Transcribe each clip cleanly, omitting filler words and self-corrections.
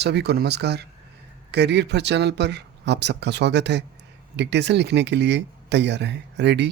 सभी को नमस्कार। करियर फर्स्ट चैनल पर आप सबका स्वागत है। डिक्टेशन लिखने के लिए तैयार रहें। Ready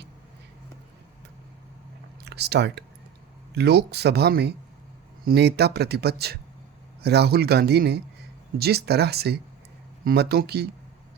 start. लोकसभा में नेता प्रतिपक्ष राहुल गांधी ने जिस तरह से मतों की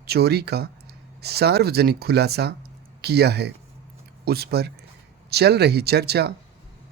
चोरी का सार्वजनिक खुलासा किया है, उस पर चल रही चर्चा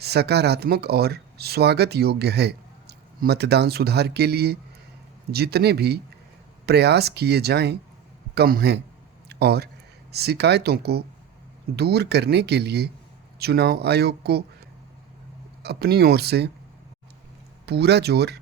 सकारात्मक और स्वागत योग्य है। मतदान सुधार के लिए जितने भी प्रयास किए जाएं कम हैं और शिकायतों को दूर करने के लिए चुनाव आयोग को अपनी ओर से पूरा जोर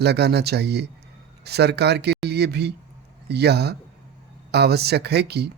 लगाना चाहिए। सरकार के लिए भी यह आवश्यक है कि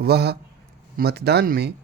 वह मतदान में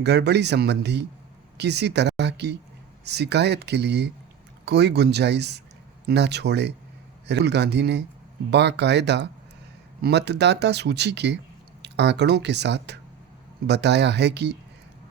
गड़बड़ी संबंधी किसी तरह की शिकायत के लिए कोई गुंजाइश न छोड़े। राहुल गांधी ने बाकायदा मतदाता सूची के आंकड़ों के साथ बताया है कि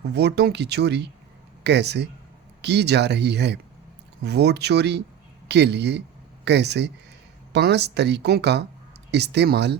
वोटों की चोरी कैसे की जा रही है। वोट चोरी के लिए कैसे 5 तरीकों का इस्तेमाल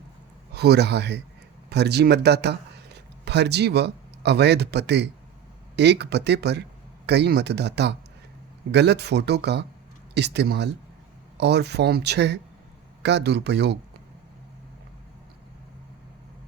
हो रहा है। फर्जी मतदाता, फर्जी व अवैध पते, एक पते पर कई मतदाता, गलत फ़ोटो का इस्तेमाल और फॉर्म 6 का दुरुपयोग।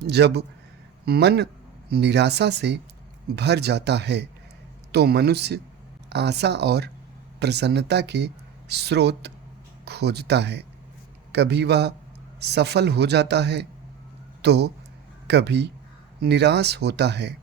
जब मन निराशा से भर जाता है तो मनुष्य आशा और प्रसन्नता के स्रोत खोजता है। कभी वह सफल हो जाता है तो कभी निराश होता है।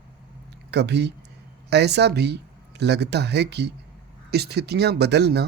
कभी ऐसा भी लगता है कि स्थितियां बदलना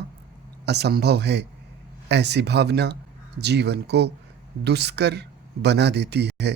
असंभव है। ऐसी भावना जीवन को दुष्कर बना देती है।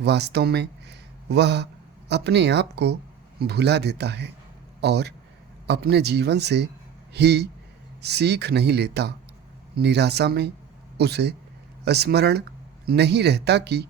वास्तव में वह अपने आप को भुला देता है और अपने जीवन से ही सीख नहीं लेता। निराशा में उसे स्मरण नहीं रहता कि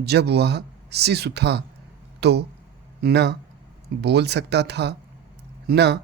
जब वह शिशु था तो न बोल सकता था, न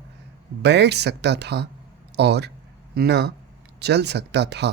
बैठ सकता था और न चल सकता था।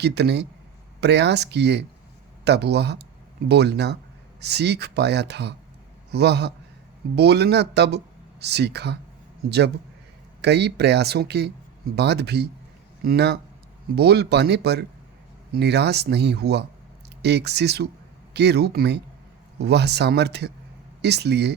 कितने प्रयास किए तब वह बोलना सीख पाया था। वह बोलना तब सीखा जब कई प्रयासों के बाद भी न बोल पाने पर निराश नहीं हुआ। एक शिशु के रूप में वह सामर्थ्य इसलिए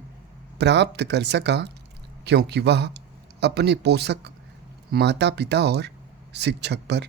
प्राप्त कर सका क्योंकि वह अपने पोषक, माता पिता और शिक्षक पर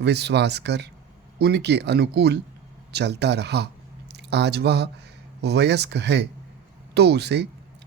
विश्वास कर उनके अनुकूल चलता रहा। आज वह वयस्क है तो उसे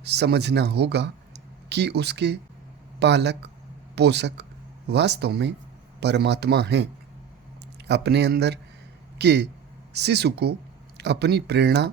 समझना होगा कि उसके पालक पोषक वास्तव में परमात्मा हैं। अपने अंदर के शिशु को अपनी प्रेरणा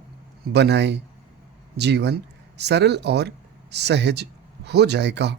बनाएं। जीवन सरल और सहज हो जाएगा।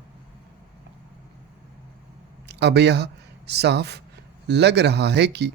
अब यह साफ लग रहा है कि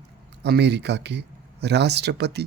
अमेरिका के राष्ट्रपति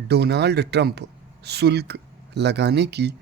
डोनाल्ड ट्रंप शुल्क लगाने की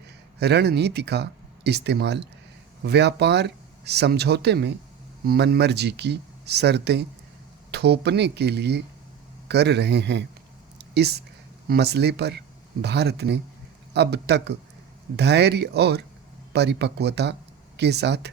रणनीति का इस्तेमाल व्यापार समझौते में मनमर्जी की शर्तें थोपने के लिए कर रहे हैं। इस मसले पर भारत ने अब तक धैर्य और परिपक्वता के साथ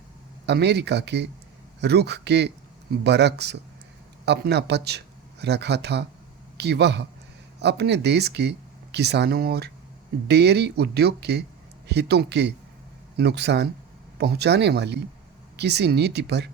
अमेरिका के रुख के बरक्स अपना पक्ष रखा था कि वह अपने देश के किसानों और डेयरी उद्योग के हितों के नुकसान पहुंचाने वाली किसी नीति पर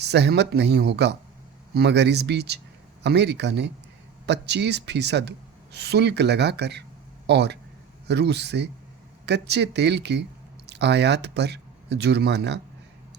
सहमत नहीं होगा। मगर इस बीच अमेरिका ने 25% शुल्क लगाकर और रूस से कच्चे तेल के आयात पर जुर्माना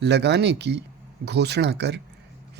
लगाने की घोषणा कर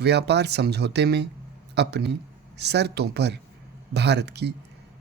व्यापार समझौते में अपनी शर्तों पर भारत की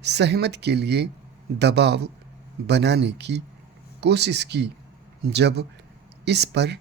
सहमति के लिए दबाव बनाने की कोशिश की। जब इस पर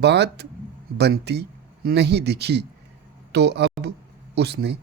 बात बनती नहीं दिखी तो अब उसने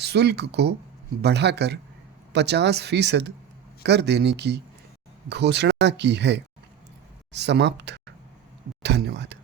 शुल्क को बढ़ाकर 50% कर देने की घोषणा की है। समाप्त। धन्यवाद।